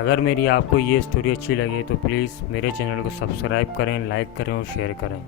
اگر میری آپ کو یہ اسٹوری اچھی لگے تو پلیز میرے چینل کو سبسکرائب کریں، لائک کریں اور شیئر کریں۔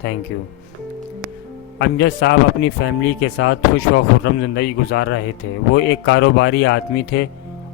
Thank you. امجد صاحب اپنی فیملی کے ساتھ خوش و خرم زندگی گزار رہے تھے۔ وہ ایک کاروباری آدمی تھے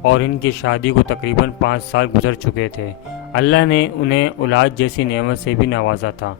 اور ان کی شادی کو تقریباً 5 سال گزر چکے تھے۔ اللہ نے انہیں اولاد جیسی نعمت سے بھی نوازا تھا۔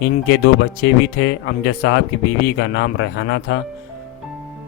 ان کے 2 بچے بھی تھے۔ امجد صاحب کی بیوی کا نام ریحانہ تھا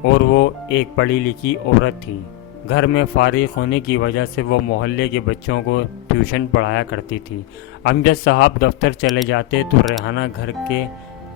اور وہ ایک پڑھی لکھی عورت تھی۔ گھر میں فارغ ہونے کی وجہ سے وہ محلے کے بچوں کو ٹیوشن پڑھایا کرتی تھی۔ امجد صاحب دفتر چلے جاتے تو ریحانہ گھر کے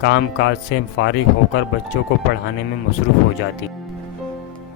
کام کاج سے فارغ ہو کر بچوں کو پڑھانے میں مصروف ہو جاتی۔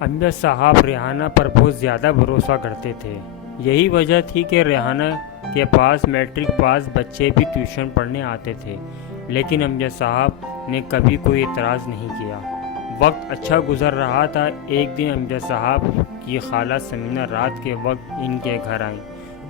امجد صاحب ریحانہ پر بہت زیادہ بھروسہ کرتے تھے۔ یہی وجہ تھی کہ ریحانہ کے پاس میٹرک پاس بچے بھی ٹیوشن پڑھنے آتے تھے، لیکن امجد صاحب نے کبھی کوئی اعتراض نہیں کیا۔ وقت اچھا گزر رہا تھا۔ ایک دن امجد صاحب کی خالہ سمینہ رات کے وقت ان کے گھر آئیں۔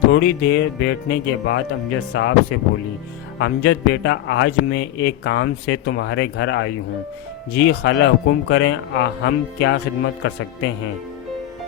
تھوڑی دیر بیٹھنے کے بعد امجد صاحب سے بولی، امجد بیٹا، آج میں ایک کام سے تمہارے گھر آئی ہوں۔ جی خالہ، حکم کریں، ہم کیا خدمت کر سکتے ہیں؟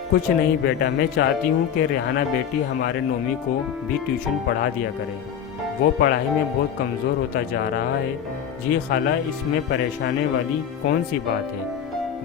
کچھ نہیں بیٹا، میں چاہتی ہوں کہ ریحانہ بیٹی ہمارے نومی کو بھی ٹیوشن پڑھا دیا کرے۔ وہ پڑھائی میں بہت کمزور ہوتا جا رہا ہے۔ جی خالہ، اس میں پریشانی والی کون سی بات ہے؟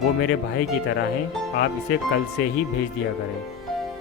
وہ میرے بھائی کی طرح ہے، آپ اسے کل سے ہی بھیج دیا کریں۔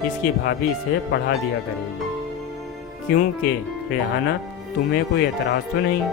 اس کی بھابھی اسے پڑھا دیا کرے گی۔ کیونکہ ریحانہ، تمہیں کوئی اعتراض تو نہیں؟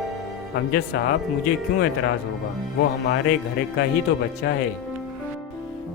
امجد صاحب، مجھے کیوں اعتراض ہوگا؟ وہ ہمارے گھر کا ہی تو بچہ ہے۔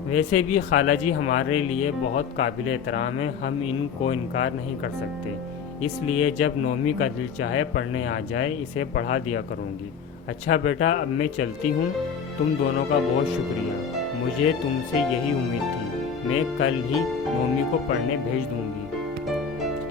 ویسے بھی خالہ جی ہمارے لیے بہت قابل احترام ہے، ہم ان کو انکار نہیں کر سکتے۔ اس لیے جب نومی کا دل چاہے پڑھنے آ جائے، اسے پڑھا دیا کروں گی۔ اچھا بیٹا، اب میں چلتی ہوں۔ تم دونوں کا بہت شکریہ، مجھے تم سے یہی امید تھی۔ میں کل ہی نومی کو پڑھنے بھیج دوں گی۔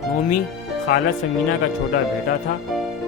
نومی خالہ سمینہ کا چھوٹا بیٹا تھا۔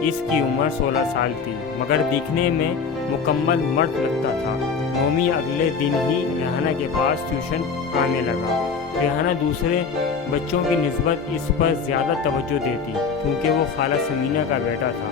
اس کی عمر 16 سال تھی، مگر دکھنے میں مکمل مرد لگتا تھا۔ نومی اگلے دن ہی ریحانہ کے پاس ٹیوشن آنے لگا۔ ریحانہ دوسرے بچوں کی نسبت اس پر زیادہ توجہ دیتی کیونکہ وہ خالہ سمینہ کا بیٹا تھا۔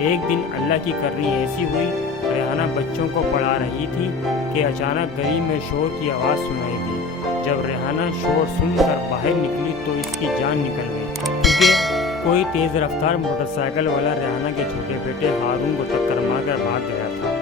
ایک دن اللہ کی کرنی ایسی ہوئی، ریحانہ بچوں کو پڑھا رہی تھی کہ اچانک گلی میں شور کی آواز سنائی دی۔ جب ریحانہ شور سن کر باہر نکلی تو اس کی جان نکل گئی، کیونکہ کوئی تیز رفتار موٹر سائیکل والا ریحانہ کے چھوٹے بیٹے ہارون کو ٹکر مار کر بھاگ گیا تھا۔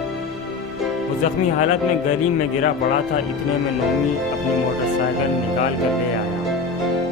وہ زخمی حالت میں گلی میں گرا پڑا تھا۔ اتنے میں نومی اپنی موٹر سائیکل نکال کر لے آیا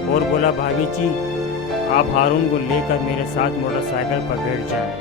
اور بولا، بھابھی جی، آپ ہارون کو لے کر میرے ساتھ موٹر سائیکل پر بیٹھ جائیں،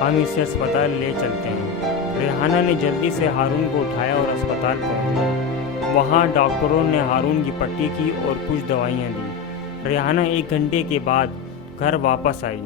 ہم اسے اسپتال لے چلتے ہیں۔ ریحانہ نے جلدی سے ہارون کو اٹھایا اور اسپتال پہنچ گئی۔ وہاں ڈاکٹروں نے ہارون کی پٹی کی اور کچھ دوائیاں دی۔ ریحانہ 1 گھنٹے کے بعد گھر واپس آئی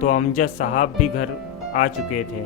تو امجد صاحب بھی گھر آ چکے تھے۔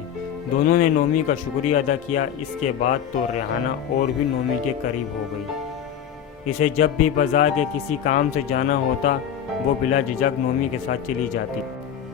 دونوں نے نومی کا شکریہ ادا کیا۔ اس کے بعد تو ریحانہ اور بھی نومی کے قریب ہو گئی۔ اسے جب بھی بازار کے کسی کام سے جانا ہوتا، وہ بلا جھجک نومی کے ساتھ چلی جاتی۔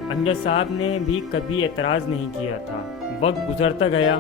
امجد صاحب نے بھی کبھی اعتراض نہیں کیا تھا۔ وقت گزرتا گیا۔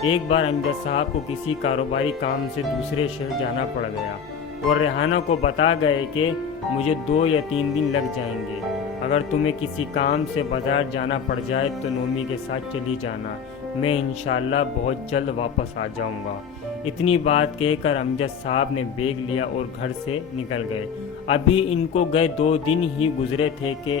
ایک بار امجد صاحب کو کسی کاروباری کام سے دوسرے شہر جانا پڑ گیا اور ریحانہ کو بتا گئے کہ مجھے 2 یا 3 دن لگ جائیں گے۔ اگر تمہیں کسی کام سے بازار جانا پڑ جائے تو نومی کے ساتھ چلی جانا، میں انشاءاللہ بہت جلد واپس آ جاؤں گا۔ اتنی بات کہہ کر امجد صاحب نے بیگ لیا اور گھر سے نکل گئے۔ ابھی ان کو گئے 2 دن ہی گزرے تھے کہ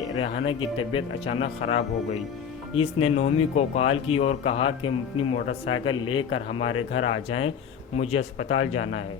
ریحانہ کی طبیعت اچانک خراب ہو گئی۔ اس نے نومی کو کال کی اور کہا کہ اپنی موٹر سائیکل لے کر ہمارے گھر آ جائیں، مجھے اسپتال جانا ہے۔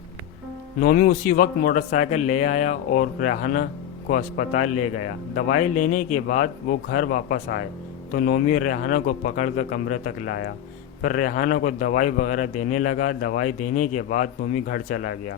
نومی اسی وقت موٹر سائیکل لے آیا اور ریحانہ کو اسپتال لے گیا۔ دوائی لینے کے بعد وہ گھر واپس آئے تو نومی ریحانہ کو پکڑ کر کمرے تک لایا، پھر ریحانہ کو دوائی وغیرہ دینے لگا۔ دوائی دینے کے بعد نومی گھر چلا گیا،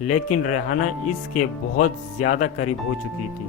لیکن ریحانہ اس کے بہت زیادہ قریب ہو چکی تھی۔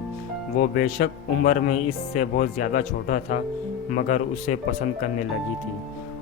وہ بے شک عمر میں اس سے بہت زیادہ چھوٹا تھا، مگر اسے پسند کرنے لگی تھی۔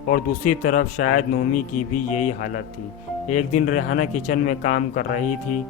اور دوسری طرف شاید نومی کی بھی یہی حالت تھی۔ ایک دن ریحانہ کچن میں کام کر رہی تھی۔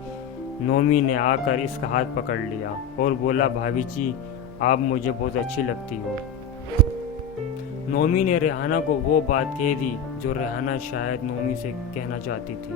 نومی نے آ کر اس کا ہاتھ پکڑ لیا اور بولا، بھابھی جی، آپ مجھے بہت اچھی لگتی ہو۔ نومی نے ریحانہ کو وہ بات کہہ دی جو ریحانہ شاید نومی سے کہنا چاہتی تھی،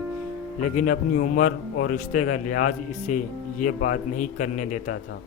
لیکن اپنی عمر اور رشتے کا لحاظ اسے یہ بات نہیں کرنے دیتا تھا۔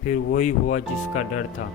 پھر وہی ہوا جس کا ڈر تھا۔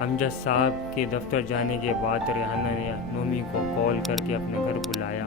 امجد صاحب کے دفتر جانے کے بعد ریحانہ نے نومی کو کال کر کے اپنے گھر بلایا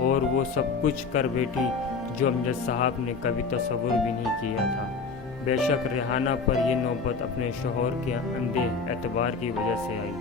اور وہ سب کچھ کر بیٹھی جو امجد صاحب نے کبھی تصور بھی نہیں کیا تھا۔ بے شک ریحانہ پر یہ نوبت اپنے شوہر کے اندھے اعتبار کی وجہ سے آئی۔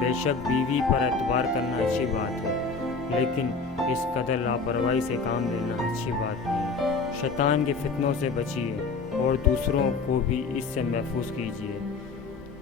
بے شک بیوی پر اعتبار کرنا اچھی بات ہے، لیکن اس قدر لاپرواہی سے کام لینا اچھی بات نہیں۔ شیطان کے فتنوں سے بچیے اور دوسروں کو بھی اس سے محفوظ کیجیے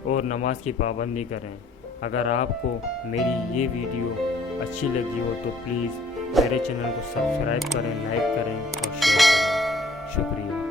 اور نماز کی پابندی کریں۔ اگر آپ کو میری یہ ویڈیو اچھی لگی ہو تو پلیز میرے چینل کو سبسکرائب کریں، لائک کریں اور شیئر کریں۔ شکریہ۔